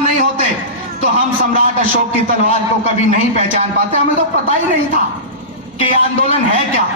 नाम नहीं होते तो हम सम्राट अशोक की तलवार को कभी नहीं पहचान पाते। हमें तो पता ही नहीं था कि ये आंदोलन है क्या,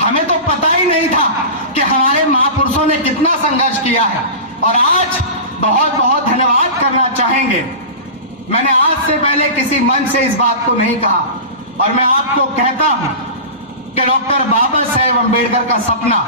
हमें तो पता ही नहीं था कि हमारे महापुरुषों ने कितना संघर्ष किया है। और आज बहुत बहुत धन्यवाद करना चाहेंगे। मैंने आज से पहले किसी मंच से इस बात को नहीं कहा और मैं आपको कहता हूं कि डॉक्टर बाबा साहेब अम्बेडकर का सपना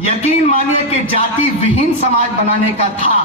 यकीन मानिए कि जाति विहीन समाज बनाने का था।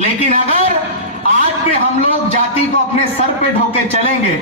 लेकिन अगर आज भी हम लोग जाति को अपने सर पे ढोके चलेंगे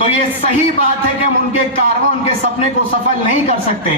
तो ये सही बात है कि हम उनके कारवां, उनके सपने को सफल नहीं कर सकते।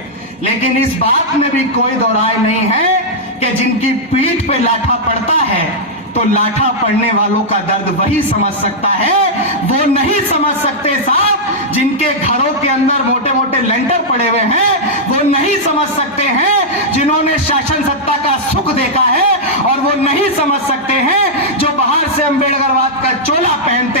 लेकिन इस बात में भी कोई दो राय नहीं है कि जिनकी पीठ पे लाठा पड़ता है तो लाठा पड़ने वालों का दर्द वही समझ सकता है, वो नहीं समझ सकते साहब। जिनके घरों के अंदर मोटे मोटे लेंटर पड़े हुए हैं वो नहीं समझ सकते हैं, जिन्होंने शासन सत्ता का सुख देखा है और वो नहीं समझ सकते हैं, जो बाहर से अम्बेडकरवाद का चोला पहनते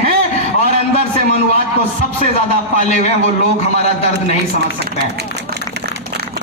हैं और अंदर से मनुवाद को सबसे ज्यादा पाले हुए हैं, वो लोग हमारा दर्द नहीं समझ सकते हैं।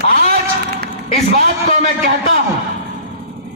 आज इस बात को मैं कहता हूं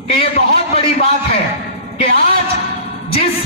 कि ये बहुत बड़ी बात है कि आज जिस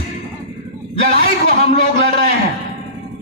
लड़ाई को हम लोग लड़ रहे हैं,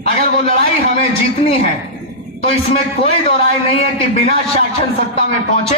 अगर वो लड़ाई हमें जीतनी है तो इसमें कोई दो राय नहीं है कि बिना शासन सत्ता में पहुंचे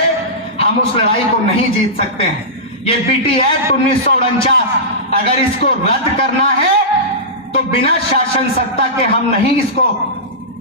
हम उस लड़ाई को नहीं जीत सकते हैं। ये बीटी एक्ट 1949 अगर इसको रद्द करना है तो बिना शासन सत्ता के हम नहीं इसको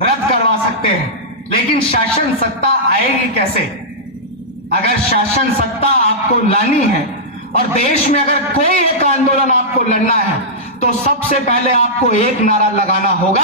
रद्द करवा सकते हैं। लेकिन शासन सत्ता आएगी कैसे? अगर शासन सत्ता आपको लानी है और देश में अगर कोई एक आंदोलन आपको लड़ना है तो सबसे पहले आपको एक नारा लगाना होगा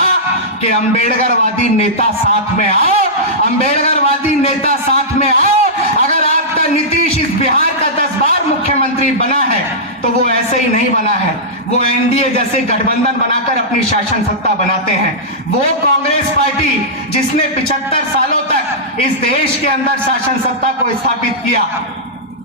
कि अम्बेडकरवादी नेता साथ में आओ, अम्बेडकरवादी नेता साथ में आओ। अगर आपका नीतीश इस बिहार का 10 बार मुख्यमंत्री बना है तो वो ऐसे ही नहीं बना है, वो एनडीए जैसे गठबंधन बनाकर अपनी शासन सत्ता बनाते हैं। वो कांग्रेस पार्टी जिसने 75 सालों तक इस देश के अंदर शासन सत्ता को स्थापित किया,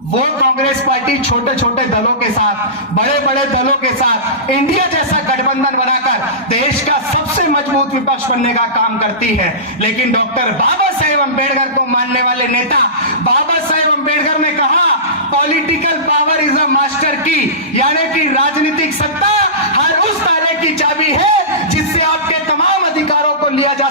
वो कांग्रेस पार्टी छोटे छोटे दलों के साथ, बड़े बड़े दलों के साथ इंडिया जैसा गठबंधन बनाकर देश का सबसे मजबूत विपक्ष बनने का काम करती है। लेकिन डॉक्टर बाबा साहेब अम्बेडकर को मानने वाले नेता बाबा साहेब अम्बेडकर ने कहा, political power is a master की, यानी कि राजनीतिक सत्ता हर उस ताले की चाबी है जिससे आपके तमाम अधिकारों को लिया जा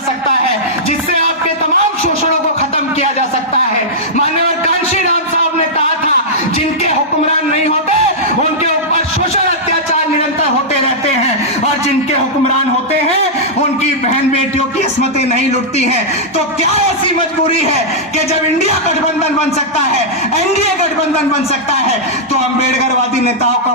सकता है, जिससे आपके तमाम शोषणों को खत्म किया जा सकता है। माननीय कांशी राम साहब ने कहा था, जिनके हुक्मरान नहीं होते उनके ऊपर शोषण अत्याचार निरंतर होते रहते हैं और जिनके हुक्मरान होते हैं उनकी बहन बेटियों की किस्मतें नहीं लुटती हैं। तो क्या ऐसी मजबूरी है कि जब इंडिया गठबंधन बन सकता है, एनडीए गठबंधन बन सकता है, तो अम्बेडकरवादी नेताओं का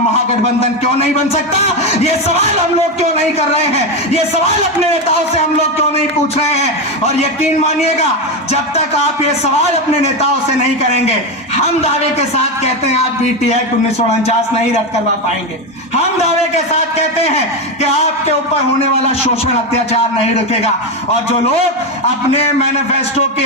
महागठबंधन क्यों नहीं बन सकता? ये सवाल हम लोग क्यों नहीं कर रहे हैं? ये सवाल अपने नेताओं से हम लोग क्यों नहीं पूछ रहे हैं? और यकीन मानिएगा, जब तक आप ये सवाल अपने नेताओं से नहीं करेंगे, हम दावे के साथ कहते हैं आप बीटी एक्ट 1949 नहीं रद्द करवा पाएंगे। हम दावे के साथ कहते हैं कि आपके ऊपर होने वाला शोषण अत्याचार नहीं रुकेगा। और जो लोग अपने मैनिफेस्टो के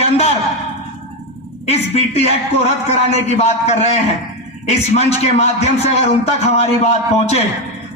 अंदर इस बीटी एक्ट को रद्द कराने की बात कर रहे हैं, इस मंच के माध्यम से अगर उन तक हमारी बात पहुंचे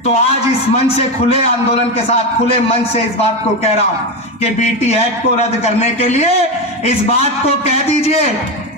तो आज इस मंच से, खुले आंदोलन के साथ, खुले मंच से इस बात को कह रहा हूं कि बीटी एक्ट को रद्द करने के लिए इस बात को कह दीजिए,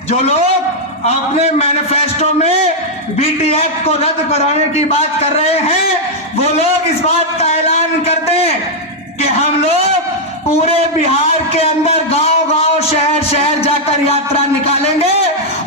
जो लोग अपने मैनिफेस्टो में बीटी एक्ट को रद्द कराने की बात कर रहे हैं, वो लोग इस बात का ऐलान कर दें कि हम लोग पूरे बिहार के अंदर गांव-गांव, शहर-शहर जाकर यात्रा निकालेंगे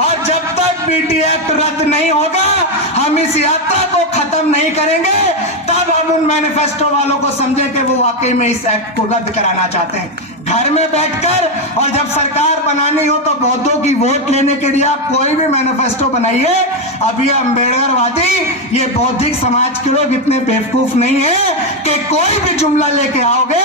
और जब तक बीटी एक्ट रद्द नहीं होगा हम इस यात्रा को खत्म नहीं करेंगे। तब हम उन मैनिफेस्टो वालों को समझें कि वो वाकई में इस एक्ट को रद्द कराना चाहते हैं। घर में बैठकर और जब सरकार बनानी हो तो बौद्धों की वोट लेने के लिए आप कोई भी मैनिफेस्टो बनाइए। अब ये अम्बेडकरवादी, ये बौद्धिक समाज के लोग इतने बेवकूफ नहीं है कि कोई भी जुमला लेके आओगे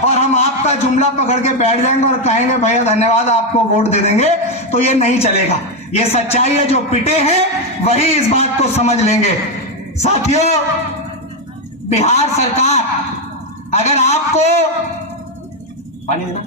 और हम आपका जुमला पकड़ के बैठ जाएंगे और कहेंगे भैया धन्यवाद आपको वोट दे देंगे, तो ये नहीं चलेगा। ये सच्चाई है, जो पिटे हैं वही इस बात को समझ लेंगे। साथियों, बिहार सरकार अगर आपको पानी देना